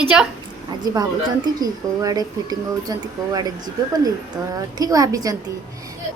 आज भावुंट कि कौआड़े फिटिंग होती कौआड़े जीवे बोली तो ठीक भाभी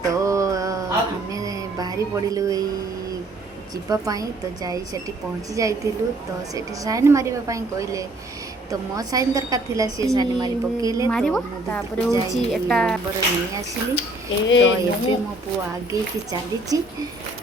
तो आम बाहरी पड़ू जीवाई तो जाई सेठी पहुँची जाइलु तो सेठी साइन मारिबा कहले तो मो साइन दरकार थिला सी साइन मारी पकेले नंबर नहीं आसिली तो ये मो पु आगे की चली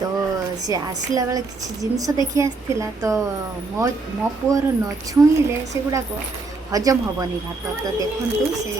तो सी आसला बेले किसी जिनस देखी आसला तो मो मो पुअर न छुईले से गुड़ाक हजम हेनी भात तो देखु से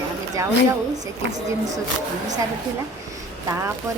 आम जाऊ जाऊ से किसी जिनस छुई सारी तापर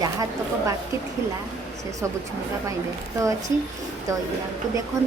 जहाँ तक बाकी थिला से सब छुईवा व्यस्त अच्छी तो या देखु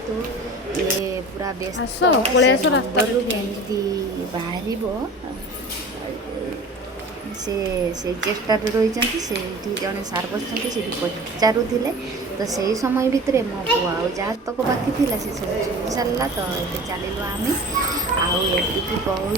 ये पूरा व्यस्त केमती बाहर से चेष्टा रही जड़े सार बस पचारूले तो से समय भितर मो पुआ जहाँ तक बाकी थी से सब छुई सारा तो ये चलू आम आती कहूँ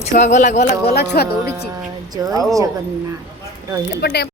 जय जगन्नाथ रही।